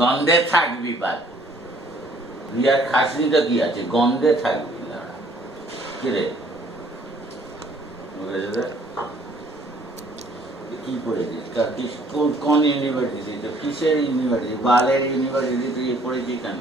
গন্ধে থাকবি বাদ রিয়ার খাসনিটা কি আছে গন্ধে থাকবি কিরে কি পড়েছিস কোন ইউনিভার্সিটি কিসের ইউনিভার্সিটি বালের ইউনিভার্সিটি তুই পড়েছিস কেন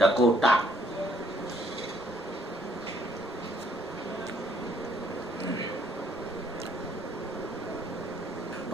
ডাকোটা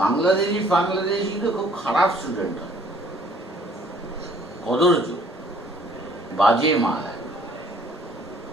বাংলাদেশি তো খুব খারাপ স্টুডেন্ট হয় কদর্য বাজে মাল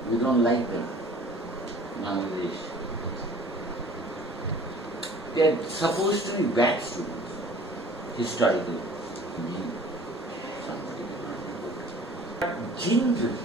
we don't like them Bangladesh they are supposed to be bad students historically somebody but generally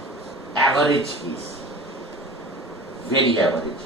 average case very average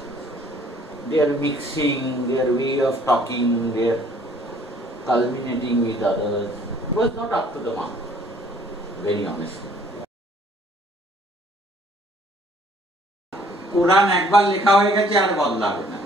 their mixing their way of talking their culminating with others was not up to the mark very honestly কোরআন একবার লেখা হয়ে গেছে আর বদলাবে না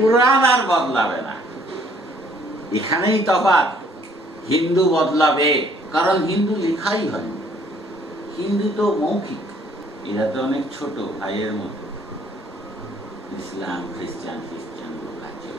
কোরআন আর বদলাবে না এখানেই তফাৎ হিন্দু বদলাবে কারণ হিন্দু লেখাই হয় হিন্দু তো মৌখিক এরা তো অনেক ছোট ভাইয়ের মতো ইসলাম খ্রিস্টান লোক আছে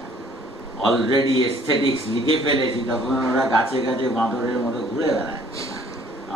অলরেডি এস্থেটিক্স লিখে ফেলেছি তখন ওরা গাছে গাছে বাঁদরের মতো ঘুরে বেড়ায়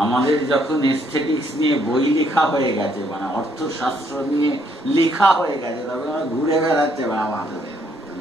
আমাদের যখন এস্থেটিক্স নিয়ে বই লেখা হয়ে গেছে মানে অর্থশাস্ত্র নিয়ে লেখা হয়ে গেছে তখন আমরা ঘুরে বেড়াচ্ছে বাঁদরের মতো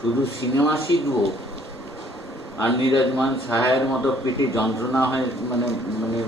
শুধু সিনেমা শিখবো আর নিরজমান সাহায়ের মতো পেটে যন্ত্রণা হয় মানে মানে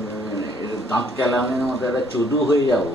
দাঁত ক্যালামের মতো একটা চদু হয়ে যাবো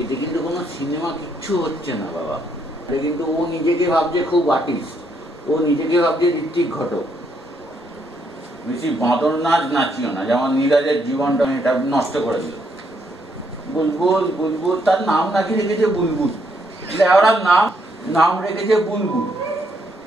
এতে কিন্তু কোনো সিনেমা কিচ্ছু হচ্ছে না বাবা কিন্তু ও নিজেকে ভাবছে খুব আর্টিস্ট ও নিজেকে ভাবছে ঋত্বিক ঘটক বেশি বাঁদর নাচ নাচিও না যেমন নীরজের জীবনটা এটা নষ্ট করে দিল বুলবুল বুলবুল তার নাম নাকি রেখেছে বুলবুল ওরা নাম রেখেছে বুলবুল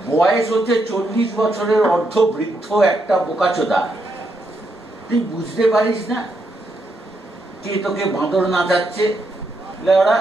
বয়স হচ্ছে 40 বছরের অর্ধবৃদ্ধ একটা বোকাচোদা তুই বুঝতে পারিস না কে তোকে বাঁদর নাচাচ্ছে ওরা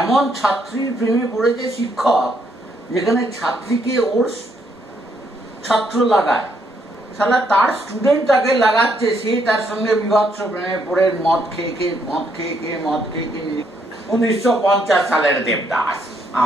এমন ছাত্রীর প্রেমে পড়েছে শিক্ষক যেখানে ছাত্রীকে ওর ছাত্র লাগায় শালা তার স্টুডেন্ট তাকে লাগাচ্ছে সে তার সঙ্গে বিভৎস প্রেমে পড়ে মদ খেয়ে 1950 সালের দেবদাস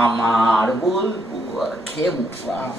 আমার বুলবুল খেয়ে মুখলাম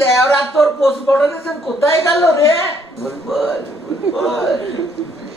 লেওরা তোর পোস্টমডার্নিজম কোথায় গেল রে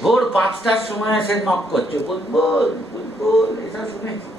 ভোর 5টার সময় এসে নক করছে বুলবুল বুলবুল এসব শুনেছি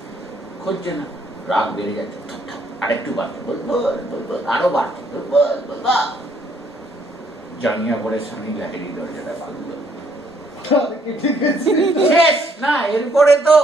খুঁজছে না রাগ বেড়ে যাচ্ছে আরেকটু বাড়ছে বুলবুল বুলবুল আরো বাড়ছে বুলবুল বুলবুল জানিয়া পড়ে স্বামী লাহেরি দরজাটা খুলল শেষ না এরপরে তো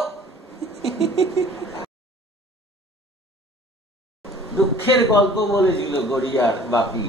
দুঃখের গল্প বলেছিল গড়িয়ার বাপি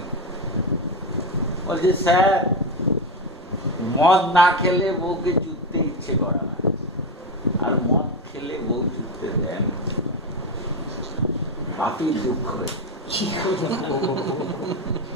বলছে স্যার মদ না খেলে বউকে চুদতে ইচ্ছে করে না আর মদ খেলে বউ চুদতে দেন বাপির দুঃখ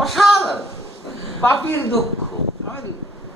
অসাধারণ বাপির দুঃখ আমি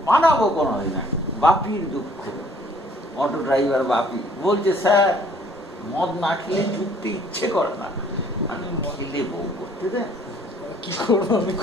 বানাবো কোনোদিন না বাপির দুঃখ অটো ড্রাইভার বাপি বলছে স্যার মদ না খেলে চুদতে ইচ্ছে করে না আমি খেলে বউ করতে দেন কি করবো আমি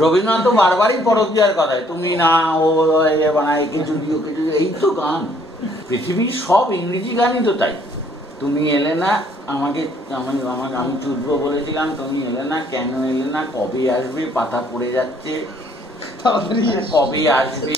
রবীন্দ্রনাথ তো বারবারই পরকিয়ার কথায় তুমি না ও বানাই কিছু দিও কিছু এই তো গান পৃথিবীর সব ইংরেজি গানই তো তাই তুমি এলে না আমাকে আমি চুদবো বলেছিলাম তুমি এলে না কেন এলে না কবে আসবে পাতা পড়ে যাচ্ছে কবে আসবে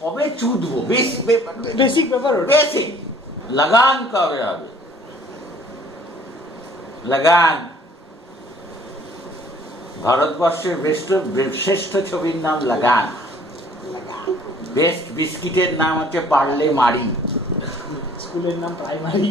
কবে চুদবো বেসিক ব্যাপার বেসিক লাগান কবে হবে লাগান ভারতবর্ষের শ্রেষ্ঠ ছবির নাম লাগান বেস্ট বিস্কিটের নাম হচ্ছে পার্লে মারি স্কুলের নাম primary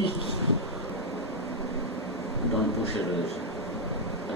don't push a relation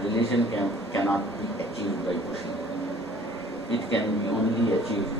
relation cannot be achieved by pushing it can be only achieved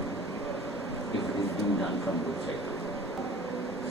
if it is being done from both sides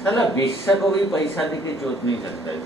साला बेश्या को भी पैसा देके चोट नहीं सकता है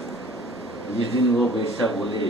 जिस दिन वो बेश्या बोले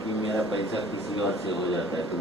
कि मेरा पैसा किसी और से हो जाता है तुम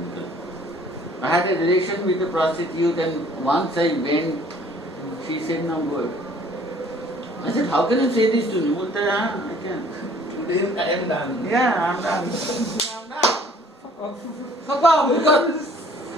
I had a relation with a prostitute and once I went She said, no, go away. I said, how can you say this to me? बोलता है, हाँ, I can. Today I am done. Yeah, I'm done. I'm done. Fuck off, because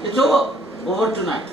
it's over tonight.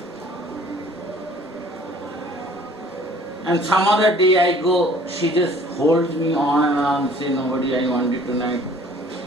And some other day I go, she just holds me on and on, say, nobody, I want you tonight,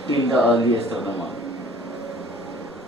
till the earliest of the morning.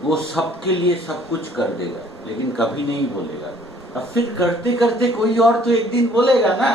वो सबके लिए सब कुछ कर देगा, लेकिन कभी नहीं बोलेगा. अब फिर करते करते कोई और तो एक दिन बोलेगा ना.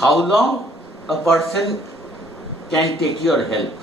How long a person can take your help?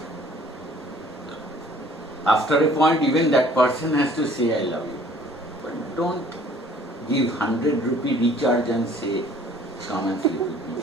After a point, even that person has to say, I love you. But don't give 100 rupee recharge and say, come and sleep with me.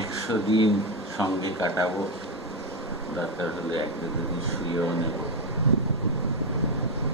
একশো দিন সঙ্গে কাটাবো, দরকার হলে এক দুদিন শুয়েও নেব,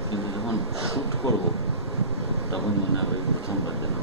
কিন্তু যখন শুট করবো তখন মনে হবে প্রথমবার যেন